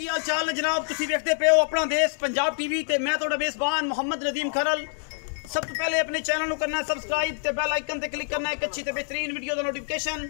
की हाल चाल ने जनाब, तुसी देखते पे हो अपना देश पंजाब टीवी ते मैं थोड़ा बेसबान मोहम्मद नदीम खरल। सब तो पहले अपने चैनल को करना सब्सक्राइब ते बेल आइकन ते क्लिक करना एक अच्छी ते बेहतरीन वीडियो का नोटिफिकेशन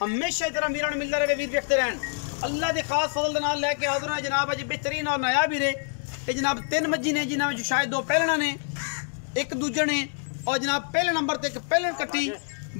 हमेशा तरह वीर मिलता रहे। वीर देखते रहन अल्लाह के खास फजल नाल लैके हाजिर है जनाब। अज बेहतरीन और नया वीर है जनाब। 3 मज्जी ने जिन्होंने जो शायद 2 पहलना ने एक दूजे ने और जनाब पहले नंबर ते एक पहलन कट्टी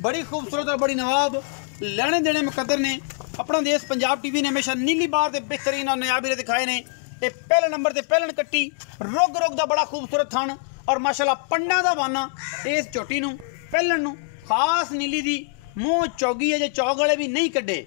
बड़ी खूबसूरत और बड़ी नवाब लेने देने मुकद्दर ने। अपना देश पंजाब टीवी ने हमेशा नीली बार के बेहतरीन और नया वीर दिखाए ने। ये पहले नंबर ते पहलन कट्टी रुग रुग का बड़ा खूबसूरत थन और माशाल्लाह पंडा का वाना इस झोटी नूं पहलन नूं खास नीली दी मूँह चौगी है। जो चौग वाले भी नहीं कड्डे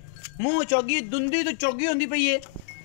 मूँह चौगी दुंदी तो चौगी होंदी पई है।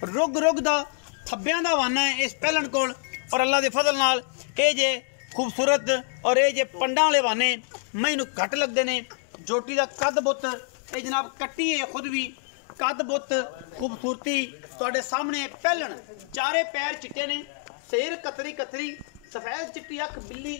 रुग रुग का थब्बियां का वाना है इस पहलन कोल और अल्लाह के फजल नाल ये जे खूबसूरत और ये जे पंडा वाले वाने मैनू घट लगते हैं। जोटी का कद बुत ये जनाब कट्टी है खुद भी कद बुत खूबसूरती तुहाडे सामने। पहलन चारे पैर चिट्टे ने सिर कतरी कतरी सफेद चिट्टी अख बिल्ली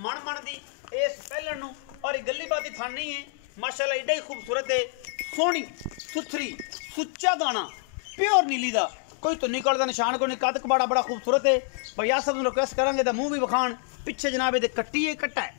मन मन दी इस पहलन नूं और गली बाती थन नहीं है माशाल्लाह एडा ही खूबसूरत है। सोहनी सुथरी सुच्चा दाना प्योर नीली दा कोई तो निकल का निशान को नहीं। कद कबाड़ा बड़ा खूबसूरत है। भैया सब रिक्वेस्ट करेंगे तो मुँह भी विखाण। पिछे जनाब ये कट्टी है कट्टा है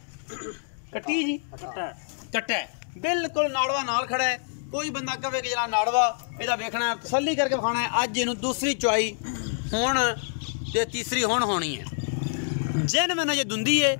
कट्टी जी कट्टा है बिल्कुल नाड़वा नाल खड़ा है। कोई बंदा कहे कि जनाब नाड़वा यदा वेखना है तसल्ली करके विखाना है। अज इनू दूसरी चुआई हुण ते तीसरी हुण होनी है। जिन मैंने अजे दुंदी है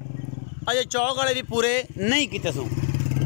अजे चौक वाले भी पूरे नहीं किते सो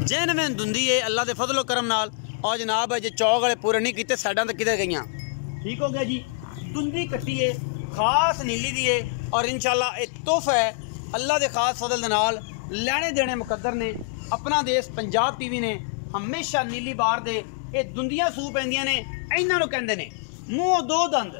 जिन मैंने दुंदी है अल्लाह के फजलो करम नाल और जनाब अजे चौक वाले पूरे नहीं किते साइडां ते किते गईयां। ठीक हो गया जी। दुंदी कट्टी है खास नीली दी है और इंशाल्लाह एक तोहफा है अल्लाह के खास फजल दे नाल लेने देने मुकद्दर ने। अपना देश पंजाब टीवी ने हमेशा नीली बार दे ये दुंदियां सूह पैंदियां ने इन्हां नूं कहंदे ने मूँह 2 दंद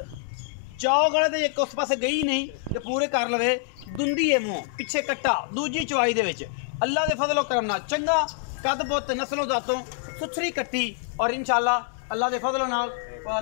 चौक वाले तो एक उस पासे गई नहीं तो पूरे कर लवे दुंदी है मूँह पिछे कट्टा दूजी चुआई दे विच अल्लाह के फजलो करम नाल चंगा कद बुत नस्लों दातों सुथरी कट्टी और इंशाल्लाह अल्लाह के फजलों नाल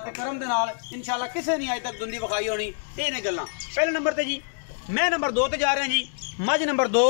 ते करम दे नाल इंशाल्लाह किसी ने अज तक दुंदी विखाई होनी। ये ने गल्लां पहले नंबर ते जी मैं नंबर 2 ते जा रहा जी। मझ नंबर 2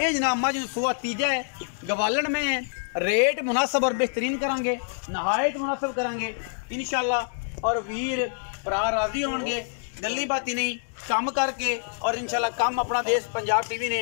ये जनाब मझ सूआ तीजा है गवालन में रेट मुनासब और बेहतरीन करांगे नहायत मुनासब करांगे इंशाल्लाह और वीर भरा राजी होंगे गली बाती नहीं काम करके और इंशाल्लाह काम अपना देश पंजाब टीवी ने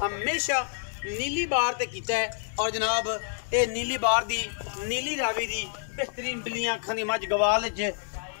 हमेशा नीली बार ते कीता है। और जनाब ये नीली बार दी नीली रावी दी बेहतरीन बिल्लियां अखां दी मझ गवाल च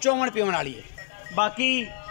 चौवन पीवन वाली है। बाकी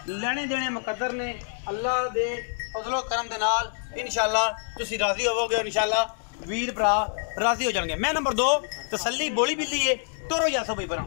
लेने देने मुकद्दर ने अल्लाह दे फजलो करम दे नाल इंशाल्लाह तुसी राजी होवोगे और इंशाल्लाह वीर भरा राजी हो जाएंगे। मैं नंबर 2 तसल्ली बोली बिल्ली है तुरो जा सब पर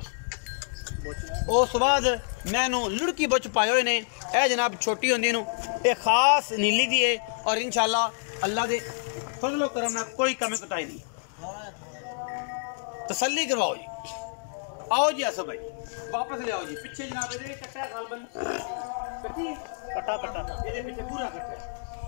उस बाद मैनू लुड़की बुच पाए हुए ने यह जनाब छोटी होंदी नू ये खास नीली दी है और इंशाल्लाह अल्लाह दे फजलो करम नाल कोई कमी कुताई नहीं। तसल्ली करवाओ जी। आओ जी आसफ भाई वापस ले आओ जी। पिछे जनाब ये कट्टा गालबन कट्टी कट्टा कट्टा ये पीछे पूरा कट्टा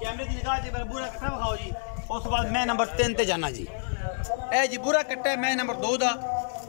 कैमरे की निगाह से पूरा कट्टा विखाओ जी। उस बाद मैं नंबर 3 ते जाना जी। ए जी पूरा कट्टा है मैं नंबर 2 दा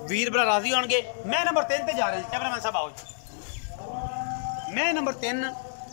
वीर बड़ा राजी होंगे। मैं नंबर 3 ते जा रहा जी। कैमरामैन साहब आओ जी। मैं नंबर 3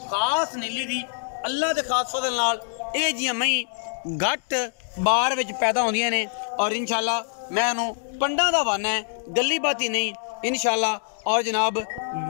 खास नीली दी अल्लाह के खास फजल नाल ये जियां मई घट बार विच पैदा होंदियां ने और इंशाल्लाह मैं इनू पंडा दा वाना है गली बाती नहीं इंशाल्लाह। और जनाब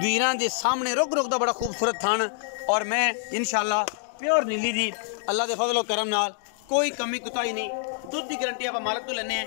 वीरां दे सामने रुक रुक दा बड़ा खूबसूरत थान और मैं इंशाल्लाह प्योर नीली दी अल्लाह के फजलो करम नाल कोई कमी कुताई नहीं। दुध की गारंटी आप मालक तो लेने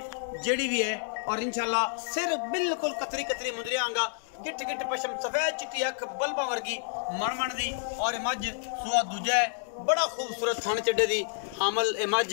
जेड़ी भी है और इंशाल्लाह सिर बिल्कुल कतरी कतरी मुंदरिया आंगा गिट गिट पशम सफेद चिट्टी अख बल्बा वर्गी मन मन दी और मझ सुआ दूजा है बड़ा खूबसूरत थान चड्डे दी हामल ए मझ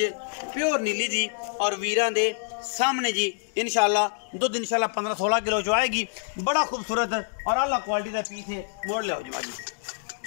प्योर नीली दी और वीरां दे सामने जी इंशाल्लाह दुध इंशाल्लाह 15-16 किलो जो आएगी। बड़ा खूबसूरत और आला क्वालिटी का पीस है मोड़ लियाओ जी माजी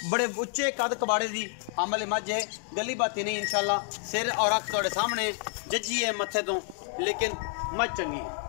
बड़े उच्चे कद कबाड़े दी हामल मझ है गली बाती नहीं इंशाल्लाह। सिर और अख थोड़े सामने जज्जी है मत्थे तो लेकिन मझ चंगी है।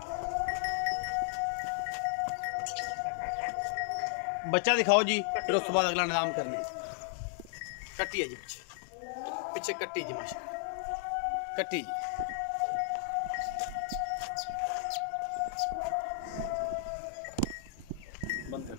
बच्चा दिखाओ जी फिर उस बाद अगला निजाम करने। कट्टी है जी पिछे पिछे कट्टी जी माशा कट्टी जी। बंद कर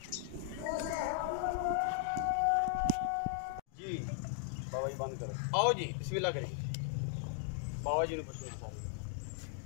जी बाबा जी बंद करो। आओ जी बिस्मिल्लाह करें बाबा जी ने पूछना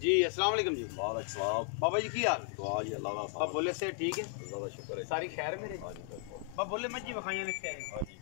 जी। अस्सलाम वालेकुम जी। वालेकुम सलाम। बाबा जी की हाल? दुआ जी अल्लाह का। आप बोले से ठीक है अल्लाह का शुक्र है। सारी खैर मेरे? हाँ जी बिल्कुल। ਆਪਾਂ ਬੋਲੇ ਮੱਝੀ ਵਿਖਾਈਆਂ ਨੇ ਪਿਆਰੇ। ਹਾਂਜੀ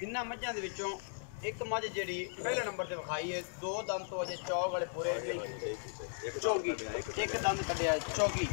ਤਿੰਨਾਂ ਮੱਝਾਂ ਦੇ ਵਿੱਚੋਂ ਇੱਕ ਮੱਝ ਜਿਹੜੀ ਪਹਿਲੇ ਨੰਬਰ ਤੇ ਵਿਖਾਈ ਹੈ, 2 ਦੰਦ ਤੋਂ ਅਜੇ ਚੌਕ ਵਾਲੇ ਪੂਰੇ ਚੌਗੀ, ਇੱਕ ਦੰਦ ਕੱਢਿਆ ਚੌਗੀ।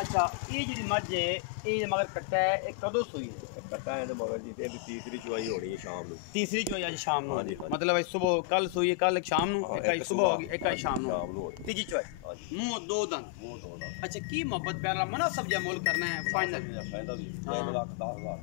ਅੱਛਾ ਇਹ ਜਿਹੜੀ ਮੱਝ ਹੈ ਇਹ ਮਗਰ ਕੱਟਾ ਹੈ, ਇਹ ਕਦੋਂ ਸੂਈ ਹੈ? ਕੱਟਾ ਇਹਦੇ ਮਗਰ ਜੀ ਤੇ ਤੀਸਰੀ ਚੁਆਈ ਹੋਣੀ ਹੈ ਸ਼ਾਮ ਨੂੰ। ਤੀਸਰੀ ਚੋਈ ਅੱਜ ਸ਼ਾਮ ਨੂੰ। ਹਾਂਜੀ, ਹਾਂਜੀ। ਮਤਲਬ ਅੱਜ ਸਵੇਰ ਕੱਲ ਸੋਈ ਕੱਲ ਸ਼ਾਮ ਨੂੰ, ਇੱਕ ਅੱਜ ਸਵੇਰ ਹੋ ਗਈ, ਇੱਕ ਅੱਜ ਸ਼ਾਮ ਸ਼ਾਮ ਨੂੰ ਨੂੰ। ਹੋਣੀ। ਤੀਜੀ ਚੋਈ ਹਾਂਜੀ ਮੂੰਹ 2 ਦੰਦ। ਮੂੰਹ ਤੋਂ ਦਾ ਅੱਛਾ ਕੀ ਮੁਹੱਬਤ ਪਿਆਰਾ ਮਨਸਬ ਜਿਹਾ ਮੁੱਲ ਕਰਨਾ ਹੈ ਫਾਈਨਲ? ਫਾਇਦਾ ਵੀ ਹਾਂ। 3 ਲੱਖ 10 ਹਜ਼ਾਰ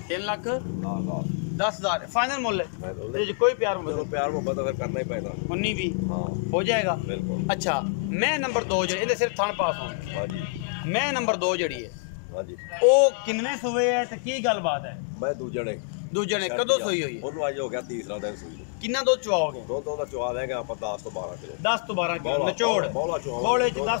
3 ਲੱਖ 10 10,000 ਫਾਈਨਲ ਮੁੱਲ ਹੈ। ਮੈਂ ਤਾਂ ਇਹਦੇ 'ਚ ਕੋਈ ਪਿਆਰ ਜਦੋਂ ਮੁਹੱਬਤ ਪਿਆਰ ਮੁਹੱਬਤ ਤਾਂ ਫਿਰ ਕਰਨਾ ਹੀ ਪੈਂਦਾ। 19 ਵੀ ਹਾਂ ਹੋ ਜਾਏਗਾ। ਬਿਲਕੁਲ। ਅੱਛਾ ਮੈਂ ਨੰਬਰ 2 ਜਿਹੜੇ ਇਹਦੇ ਸਿਰਫ ਥਣ ਪਾਸ ਹੋਣ, ਹਾਂਜੀ ਮੈਂ ਨੰਬਰ 2 ਜਿਹੜੀ ਹੈ ਹਾਂਜੀ ਉਹ ਕਿੰਨੇ ਸੂਏ ਹੈ ਤੇ ਕੀ ਗੱਲਬਾਤ ਹੈ? ਮੈਂ ਦੂਜੇ ਨੇ ਦੂਜੇ ਨੇ ਕਦੋਂ ਸੂਈ ਹੋਈ ਹੈ? ਉਹਨੂੰ ਅੱਜ ਹੋ ਗਿਆ ਤੀਸਰਾ ਦਿਨ ਸੂਈ ਨੂੰ। ਕਿੰਨਾ ਦੁੱਧ ਚਵਾਓਗੇ? ਦੁੱਧ ਉਹਦਾ ਚਵਾ ਦੇਗਾ ਆਪਾਂ 10 ਤੋਂ 12 ਕਿਲੋ। 10 ਤੋਂ 12 ਕਿਲੋ ਬੋਲਾ- ਨਿਚੋੜ, ਬੋਲਾ ਚੋਆ। ਬੋਲੇ 'ਚ 10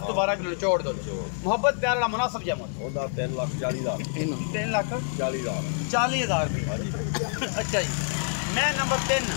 ਤੋਂ 12 ਕਿਲੋ ਨਿਚੋੜ ਦੁੱਧ। ਨਿਚੋੜ। ਮੁਹੱਬਤ ਪਿਆਰ ਵਾਲਾ ਮੁਨਾਸਬ ਜਿਹਾ ਮੁੱਲ ਉਹਦਾ 3 ਲੱਖ 40 ਹਜ਼ਾਰ। 3 ਲੱਖ 40 ਹਜ਼ਾਰ 40,000 ਰੁਪਏ। ਹਾਂਜੀ ਅੱਛਾ ਜੀ ਮੈਂ ਨੰਬਰ 3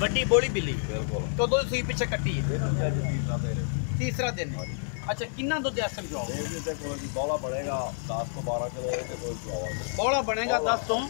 ਵੱਡੀ ਬੋਲੀ ਬਿੱਲੀ ਬਿਲਕੁਲ। ਕਦੋਂ ਦੀ ਸੂਈ ਪਿੱਛੇ ਕੱਟੀ ਹੈ? ਇਹ ਦੂਜਾ ਜੀ ਤੀਸਰਾ ਦਿਨ ਹੈ। ਤੀਸਰਾ ਦਿਨ ਹੈ। ਅੱਛਾ ਕਿੰਨਾ ਦੁੱਧ ਇਸ ਟਾਈਮ ਚਵਾਓਗੇ? ਇਹ ਜਿਹਦੇ ਕੋਲ ਜੀ ਬੋਲਾ ਬਣੇਗਾ 10 ਤੋਂ 12 ਕਿਲੋ, ਇਹਦੇ ਕੋਲ ਚਵਾਵਾਂਗੇ ਬੋਲਾ ਬਣੇਗਾ 10 ਤੋਂ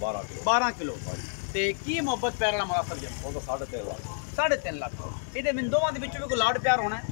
12 ਕਿਲੋ। 12 ਕਿਲੋ। ਹਾਂਜੀ ਤੇ ਕੀ ਮੁਹੱਬਤ ਪਿਆਰ ਵਾਲਾ ਮੁਨਾਸਬ ਜਿਹਾ? ਉਹਦਾ 3.5 ਲੱਖ। 3.5 ਲੱਖ। ਇਹਦੇ ਮੈਨੂੰ ਦੋਵਾਂ ਦੇ ਵਿੱਚ ਵੀ ਕੋਈ ਲਾਡ ਪਿਆਰ ਹੋਣਾ ਹੈ?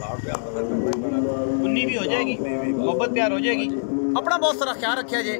ਲਾੜ ਪਿਆਰ ਤਾਂ ਫਿਰ ਕਰਨਾ ਹੀ ਪੈਣਾ। 19 ਵੀ ਹੋ ਜਾਏਗੀ, ਮੁਹੱਬਤ ਪਿਆਰ ਹੋ ਜਾਏਗੀ। ਆਪਣਾ ਬਹੁਤ ਸਾਰਾ ਖਿਆਲ ਰੱਖਿਆ ਜੇ।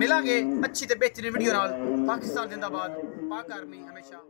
ਮਿਲਾਂਗੇ ਅੱਛੀ ਤੇ ਬਿਹਤਰੀਨ ਵੀਡੀਓ ਨਾਲ। ਪਾਕਿਸਤਾਨ ਜ਼ਿੰਦਾਬਾਦ, ਪਾਕ ਆਰਮੀ ਹਮੇਸ਼ਾ।